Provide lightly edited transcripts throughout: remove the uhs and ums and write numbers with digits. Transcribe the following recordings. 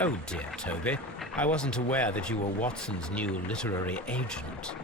Oh dear, Toby. I wasn't aware that you were Watson's new literary agent.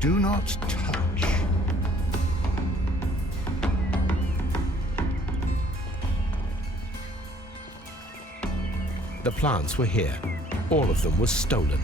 Do not touch. The plants were here. All of them were stolen.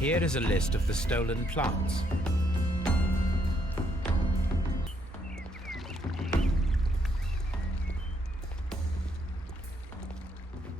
Here is a list of the stolen plants.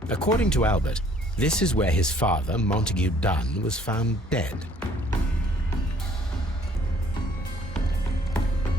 According to Albert, this is where his father, Montague Dunn, was found dead.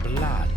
Blood.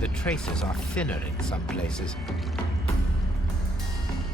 The traces are thinner in some places.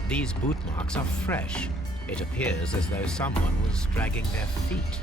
These boot marks are fresh. It appears as though someone was dragging their feet.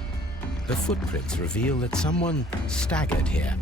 The footprints reveal that someone staggered here.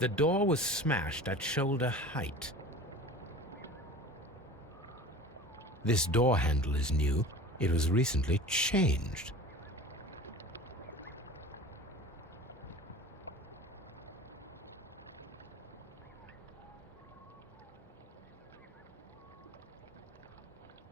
The door was smashed at shoulder height. This door handle is new. It was recently changed.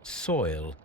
Soil.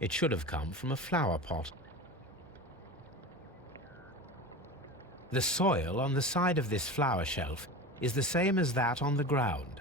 It should have come from a flower pot. The soil on the side of this flower shelf is the same as that on the ground.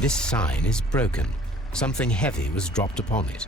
This sign is broken. Something heavy was dropped upon it.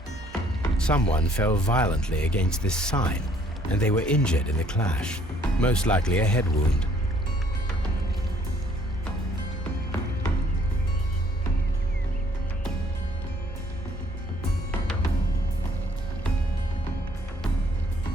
Someone fell violently against this sign, and they were injured in the clash, most likely a head wound.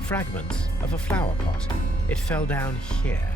Fragments of a flower pot. It fell down here.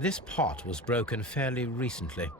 This pot was broken fairly recently.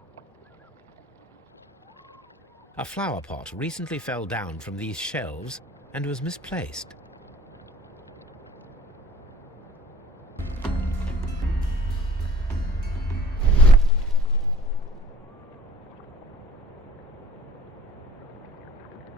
A flower pot recently fell down from these shelves and was misplaced.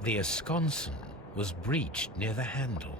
The esconsson was breached near the handle.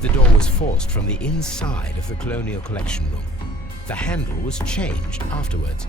The door was forced from the inside of the Colonial Collection Room. The handle was changed afterwards.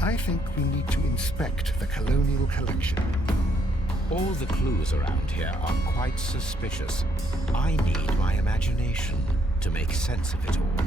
I think we need to inspect the Colonial Collection. All the clues around here are quite suspicious. I need my imagination to make sense of it all.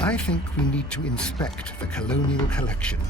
I think we need to inspect the Colonial Collection.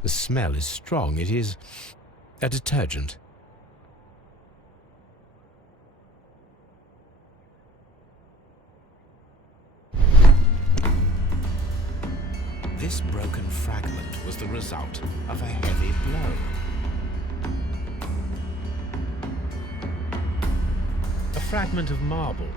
The smell is strong. It is a detergent. This broken fragment was the result of a heavy blow. A fragment of marble,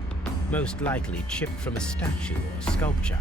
most likely chipped from a statue or sculpture.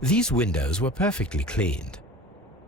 These windows were perfectly cleaned.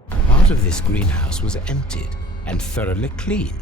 Part of this greenhouse was emptied and thoroughly cleaned.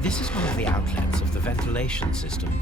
This is one of the outlets of the ventilation system.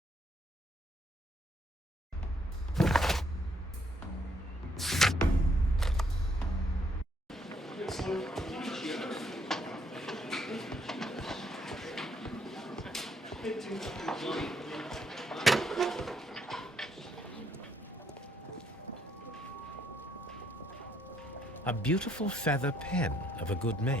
A beautiful feather pen of a good make.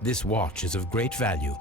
This watch is of great value.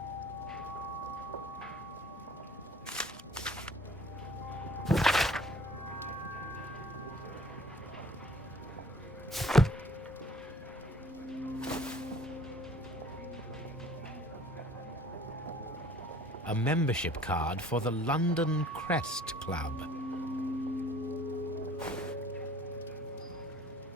A membership card for the London Crest Club.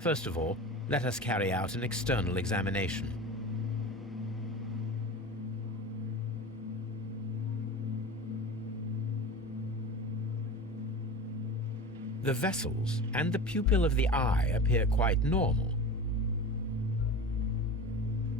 First of all, let us carry out an external examination. The vessels and the pupil of the eye appear quite normal.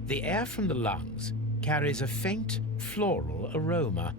The air from the lungs carries a faint floral aroma.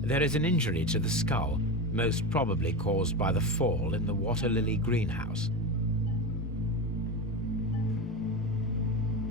There is an injury to the skull, most probably caused by the fall in the water lily greenhouse.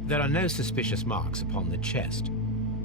There are no suspicious marks upon the chest.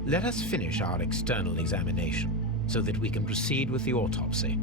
Let us finish our external examination so that we can proceed with the autopsy.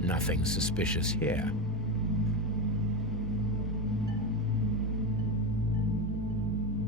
Nothing suspicious here.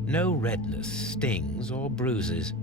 No redness, stings, or bruises.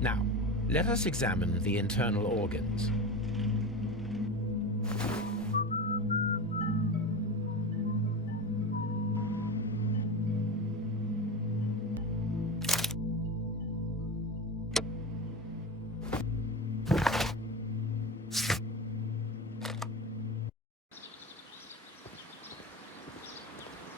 Now, let us examine the internal organs.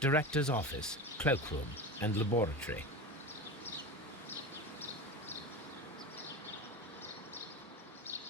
Director's office, cloakroom, and laboratory.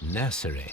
Nursery.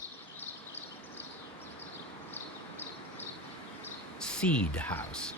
Seed house.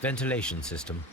Ventilation system.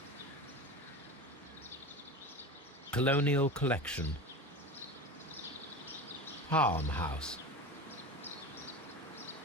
Colonial collection. Palm house.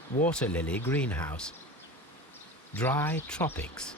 Water lily greenhouse. Dry tropics.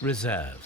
Reserve.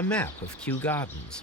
A map of Kew Gardens.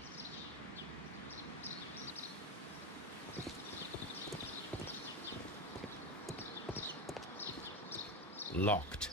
Locked.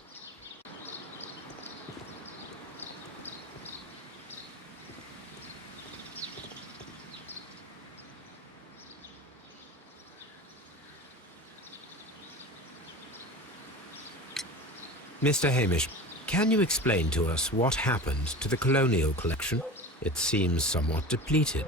Mr. Hamish, can you explain to us what happened to the colonial collection? It seems somewhat depleted.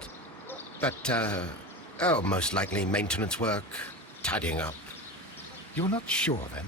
Most likely maintenance work, tidying up. You're not sure, then?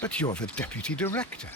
But you're the deputy director.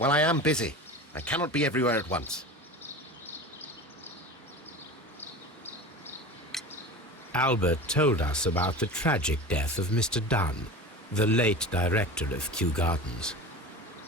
Well, I am busy. I cannot be everywhere at once. Albert told us about the tragic death of Mr. Dunn, the late director of Kew Gardens.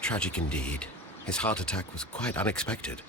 Tragic indeed. His heart attack was quite unexpected.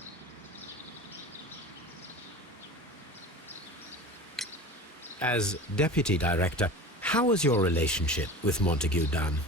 As deputy director, how was your relationship with Montague Dunn?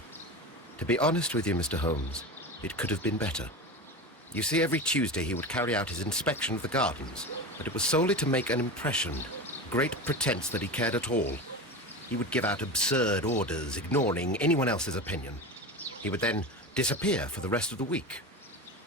To be honest with you, Mr. Holmes, it could have been better. You see, every Tuesday he would carry out his inspection of the gardens, but it was solely to make an impression. Great pretense that he cared at all. He would give out absurd orders, ignoring anyone else's opinion. He would then disappear for the rest of the week.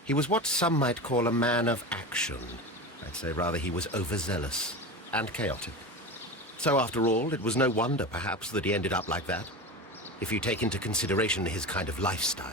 He was what some might call a man of action. I'd say rather he was overzealous and chaotic. So after all, it was no wonder, perhaps, that he ended up like that, if you take into consideration his kind of lifestyle.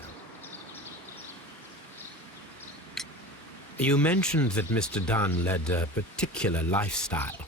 You mentioned that Mr. Dunn led a particular lifestyle.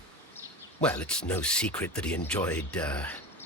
Well, it's no secret that he enjoyed,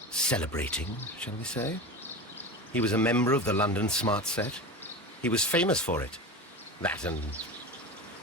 celebrating, shall we say? He was a member of the London Smart Set. He was famous for it. That and...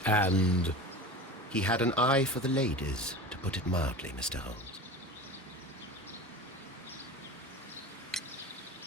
And? He had an eye for the ladies, to put it mildly, Mr. Holmes.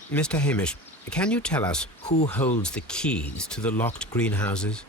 Mr. Hamish, can you tell us who holds the keys to the locked greenhouses?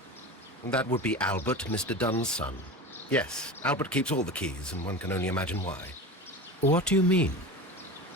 That would be Albert, Mr. Dunn's son. Yes, Albert keeps all the keys, and one can only imagine why. What do you mean?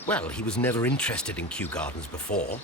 Well, he was never interested in Kew Gardens before,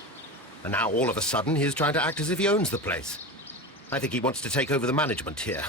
and now all of a sudden he's trying to act as if he owns the place. I think he wants to take over the management here.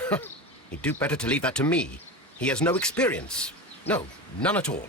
He'd do better to leave that to me. He has no experience. No, none at all.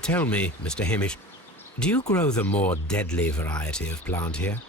Tell me, Mr. Hamish, do you grow the more deadly variety of plant here?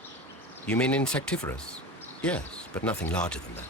You mean insectivorous? Yes, but nothing larger than that.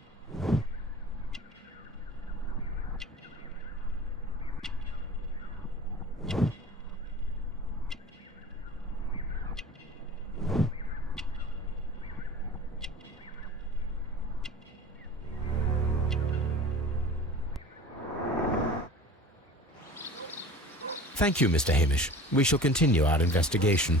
Thank you, Mr. Hamish. We shall continue our investigation.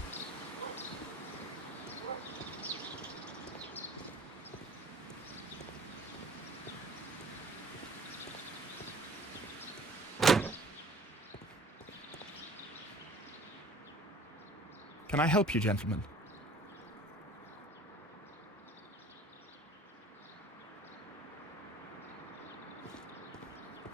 Can I help you, gentlemen?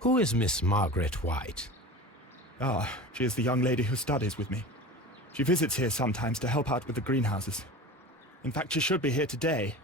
Who is Miss Margaret White? Ah, she is the young lady who studies with me. She visits here sometimes to help out with the greenhouses. In fact, she should be here today.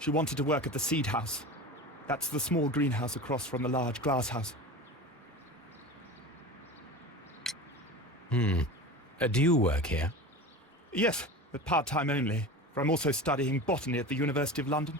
She wanted to work at the seed house. That's the small greenhouse across from the large glass house. Do you work here? Yes, but part-time only, for I'm also studying botany at the University of London.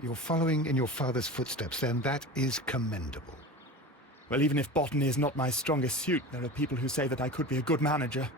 You're following in your father's footsteps, then. That is commendable. Well, even if botany is not my strongest suit, there are people who say that I could be a good manager.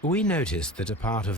We noticed that a part of